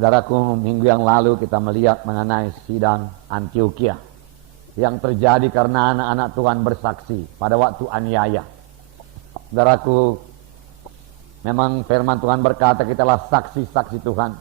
Saudaraku, minggu yang lalu kita melihat mengenai sidang Antiokhia yang terjadi karena anak-anak Tuhan bersaksi pada waktu aniaya. Saudaraku, memang firman Tuhan berkata kita adalah saksi-saksi Tuhan.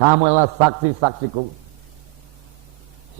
Kamu adalah saksi-saksiku.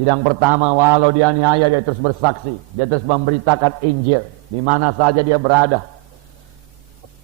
Sidang pertama, walau dianiaya dia terus bersaksi, dia terus memberitakan Injil di mana saja dia berada.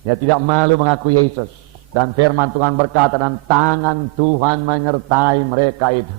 Dia tidak malu mengaku Yesus. Dan firman Tuhan berkata, dan tangan Tuhan menyertai mereka itu.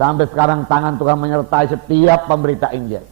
Sampai sekarang tangan Tuhan menyertai setiap pemberita Injil.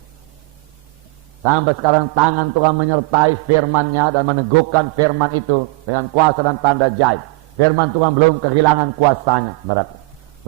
Sampai sekarang tangan Tuhan menyertai firman-Nya dan meneguhkan firman itu dengan kuasa dan tanda jahit. Firman Tuhan belum kehilangan kuasanya, saudaraku.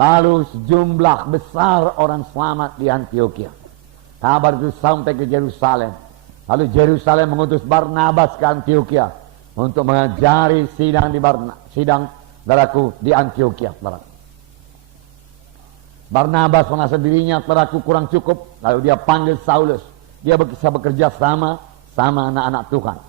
Lalu sejumlah besar orang selamat di Antiokhia. Kabar itu sampai ke Yerusalem. Lalu Yerusalem mengutus Barnabas ke Antiokhia untuk mengajari sidang saudaraku di Antiokhia, saudaraku. Barnabas merasa dirinya saudaraku kurang cukup, lalu dia panggil Saulus. Dia bisa bekerja sama anak-anak Tuhan,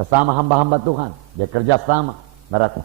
sesama hamba-hamba Tuhan. Dia kerja sama, saudaraku.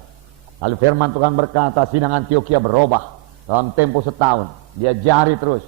Lalu firman Tuhan berkata, sidang Antiokhia berubah dalam tempo setahun. Dia jari terus,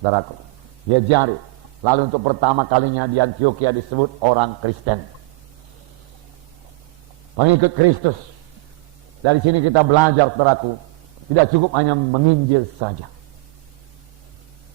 saudaraku. Dia jari. Lalu untuk pertama kalinya di Antiokhia disebut orang Kristen, pengikut Kristus. Dari sini kita belajar, saudaraku, tidak cukup hanya menginjil saja.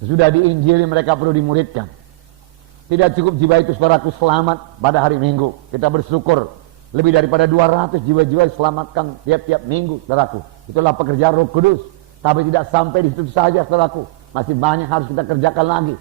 Sesudah diinjili mereka perlu dimuridkan. Tidak cukup jiwa itu, saudaraku, selamat pada hari Minggu. Kita bersyukur lebih daripada 200 jiwa-jiwa diselamatkan tiap-tiap minggu, saudaraku. Itulah pekerjaan Roh Kudus. Tapi tidak sampai di situ saja, saudaraku. Masih banyak harus kita kerjakan lagi.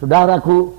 Saudaraku,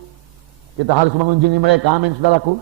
kita harus mengunjungi mereka, amin, saudaraku.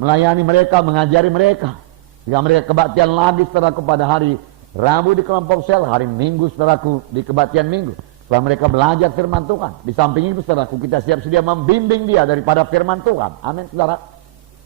Melayani mereka, mengajari mereka. Jika mereka kebaktian lagi, saudaraku, pada hari Rabu di kelompok sel, hari Minggu, saudaraku, di kebaktian Minggu. Setelah mereka belajar firman Tuhan. Di samping itu, saudaraku, kita siap sedia membimbing dia daripada firman Tuhan. Amin, saudara.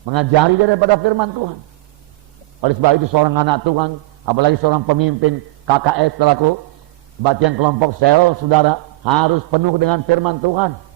Mengajari dia daripada firman Tuhan. Oleh sebab itu, seorang anak Tuhan, apalagi seorang pemimpin KKS, saudaraku, kebaktian kelompok sel, saudara, harus penuh dengan firman Tuhan.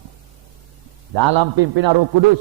Dalam pimpinan Roh Kudus.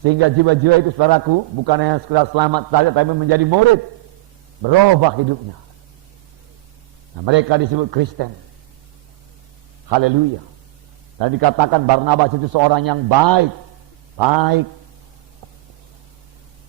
Sehingga jiwa-jiwa itu, saudaraku, bukan hanya sekedar selamat saja, tapi menjadi murid. Berubah hidupnya. Nah, mereka disebut Kristen. Haleluya. Dan dikatakan Barnabas itu seorang yang baik. Baik.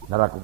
Saudaraku.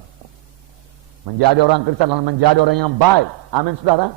Menjadi orang Kristen dan menjadi orang yang baik. Amin, saudara.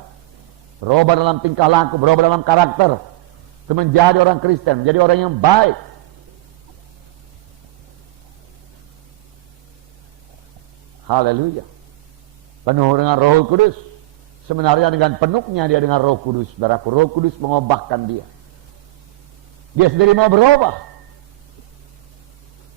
Berubah dalam tingkah laku, berubah dalam karakter. Itu menjadi orang Kristen, menjadi orang yang baik. Haleluya. Penuh dengan Roh Kudus. Sebenarnya dengan penuhnya dia dengan Roh Kudus, saudaraku. Roh Kudus mengubahkan dia. Dia sendiri mau berubah.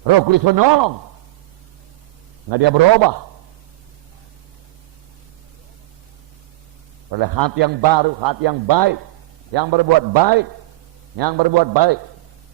Roh Kudus menolong. Nah, dia berubah. Oleh hati yang baru, hati yang baik, yang berbuat baik, yang berbuat baik.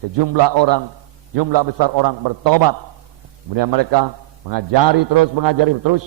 Sejumlah orang, jumlah besar orang bertobat. Kemudian mereka mengajari terus,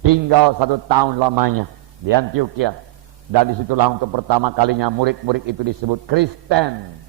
tinggal 1 tahun lamanya di Antiokhia. Dan disitulah untuk pertama kalinya murid-murid itu disebut Kristen.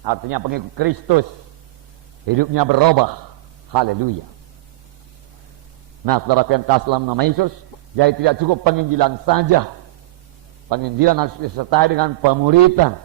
Artinya pengikut Kristus. Hidupnya berubah. Haleluya. Nah, saudara yang kasih dalam nama Yesus, jadi tidak cukup penginjilan saja. Penginjilan harus disertai dengan pemuritan.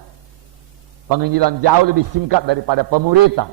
Penginjilan jauh lebih singkat daripada pemuritan.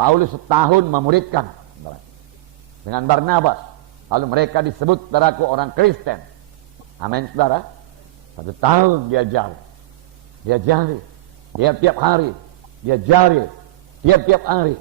Paulus setahun memuridkan dengan Barnabas. Lalu mereka disebut, saudaraku, orang Kristen. Amin, saudara. 1 tahun dia jari. Dia jari. Tiap-tiap hari. Dia jari. Tiap-tiap hari.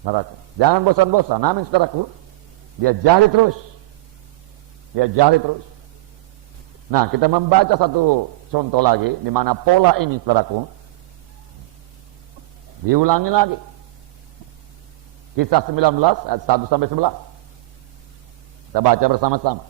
Saudaraku. Jangan bosan-bosan. Amin, saudaraku. Dia jari terus. Dia jari terus. Nah, kita membaca satu contoh lagi. Di mana pola ini, saudaraku, diulangi lagi. Kisah 19 ayat 1 sampai 11. Kita baca bersama-sama.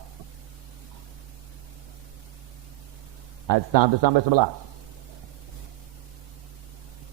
Ayat 1 sampai 11.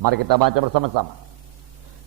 Mari kita baca bersama-sama.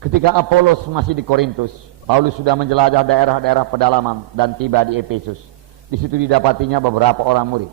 Ketika Apolos masih di Korintus, Paulus sudah menjelajah daerah-daerah pedalaman dan tiba di Efesus. Di situ didapatinya beberapa orang murid.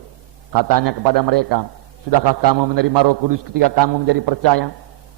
Katanya kepada mereka, "Sudahkah kamu menerima Roh Kudus ketika kamu menjadi percaya?"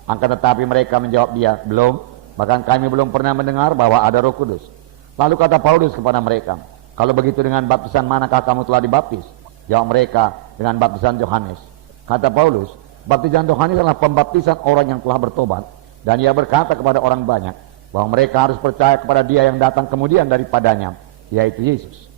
Akan tetapi mereka menjawab dia, "Belum. Bahkan kami belum pernah mendengar bahwa ada Roh Kudus." Lalu kata Paulus kepada mereka, kalau begitu dengan baptisan manakah kamu telah dibaptis? Jawab mereka, dengan baptisan Yohanes. Kata Paulus, baptisan Yohanes adalah pembaptisan orang yang telah bertobat. Dan ia berkata kepada orang banyak, bahwa mereka harus percaya kepada dia yang datang kemudian daripadanya, yaitu Yesus.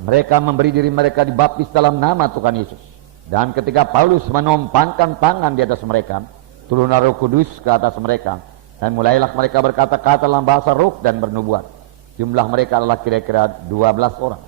Mereka memberi diri mereka dibaptis dalam nama Tuhan Yesus. Dan ketika Paulus menompangkan tangan di atas mereka, turunlah Roh Kudus ke atas mereka. Dan mulailah mereka berkata-kata dalam bahasa roh dan bernubuat. Jumlah mereka adalah kira-kira 12 orang.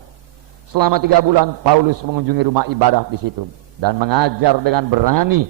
Selama 3 bulan, Paulus mengunjungi rumah ibadah di situ. Dan mengajar dengan berani.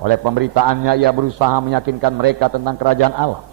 Oleh pemberitaannya, ia berusaha meyakinkan mereka tentang kerajaan Allah.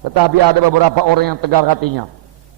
Tetapi ada beberapa orang yang tegar hatinya.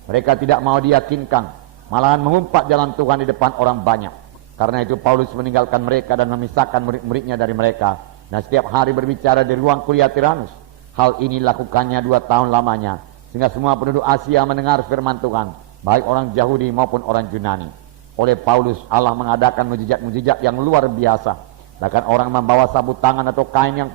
Mereka tidak mau diyakinkan. Malahan mengumpat jalan Tuhan di depan orang banyak. Karena itu Paulus meninggalkan mereka dan memisahkan murid-muridnya dari mereka. Dan setiap hari berbicara di ruang kuliah Tiranus. Hal ini lakukannya 2 tahun lamanya. Sehingga semua penduduk Asia mendengar firman Tuhan. Baik orang Yahudi maupun orang Yunani. Oleh Paulus Allah mengadakan mujizat-mujizat yang luar biasa. Bahkan orang membawa sabut tangan atau kain yang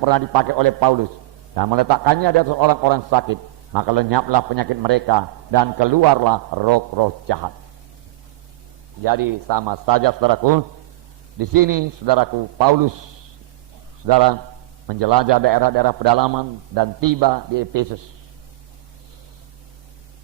pernah dipakai oleh Paulus. Dan meletakkannya di atas orang-orang sakit. Maka lenyaplah penyakit mereka. Dan keluarlah roh-roh jahat. Jadi sama saja saudaraku, di sini saudaraku Paulus, saudara menjelajah daerah-daerah pedalaman dan tiba di Efesus.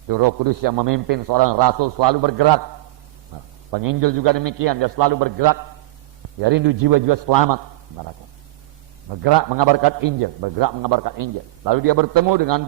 Itu Roh Kudus yang memimpin seorang rasul selalu bergerak. Nah, penginjil juga demikian, dia selalu bergerak. Dia rindu jiwa-jiwa selamat, saudaraku. Bergerak mengabarkan Injil, bergerak mengabarkan Injil. Lalu dia bertemu dengan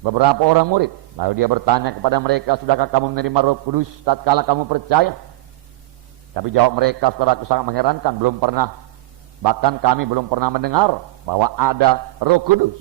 beberapa orang murid. Lalu dia bertanya kepada mereka, sudahkah kamu menerima Roh Kudus tatkala kamu percaya? Tapi jawab mereka, saudaraku, sangat mengherankan, belum pernah. Bahkan kami belum pernah mendengar bahwa ada Roh Kudus.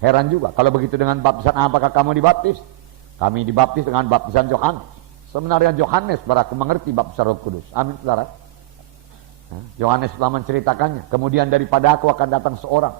Heran juga, kalau begitu dengan baptisan apakah kamu dibaptis? Kami dibaptis dengan baptisan Yohanes. Sebenarnya Yohanes, saudaraku, mengerti baptisan Roh Kudus. Amin, saudara. Yohanes telah menceritakannya. Kemudian daripada aku akan datang seorang,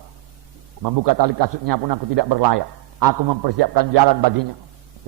membuka tali kasutnya pun aku tidak berlayak. Aku mempersiapkan jalan baginya.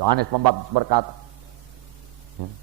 Yohanes Pembaptis berkata,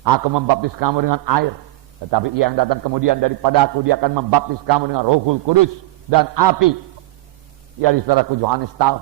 aku membaptis kamu dengan air, tetapi ia yang datang kemudian daripada aku, dia akan membaptis kamu dengan Roh Kudus dan api. Jadi saudaraku, Yohanes tahu.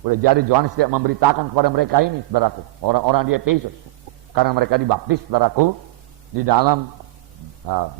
Boleh jadi Yohanes tidak memberitakan kepada mereka ini, saudaraku, orang-orang di Efesus, karena mereka dibaptis, saudaraku, di dalam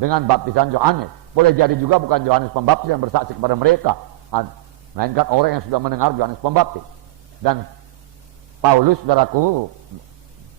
dengan baptisan Yohanes. Boleh jadi juga bukan Yohanes Pembaptis yang bersaksi kepada mereka, melainkan orang yang sudah mendengar Yohanes Pembaptis. Dan Paulus, saudaraku,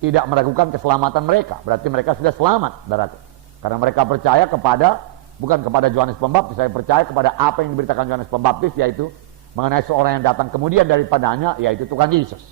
tidak meragukan keselamatan mereka. Berarti mereka sudah selamat, saudaraku. Karena mereka percaya kepada, bukan kepada Yohanes Pembaptis, saya percaya kepada apa yang diberitakan Yohanes Pembaptis, yaitu mengenai seorang yang datang kemudian daripadanya, yaitu Tuhan Yesus.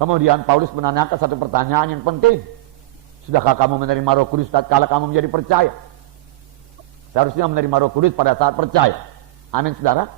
Kemudian Paulus menanyakan satu pertanyaan yang penting. Sudahkah kamu menerima Roh Kudus tatkala kamu menjadi percaya? Seharusnya menerima Roh Kudus pada saat percaya. Amin, saudara.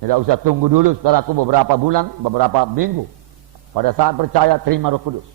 Tidak usah tunggu dulu, saudaraku, beberapa bulan, beberapa minggu. Pada saat percaya, terima Roh Kudus.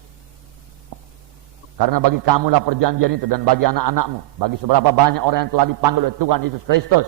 Karena bagi kamulah perjanjian itu, dan bagi anak-anakmu, bagi seberapa banyak orang yang telah dipanggil oleh Tuhan Yesus Kristus,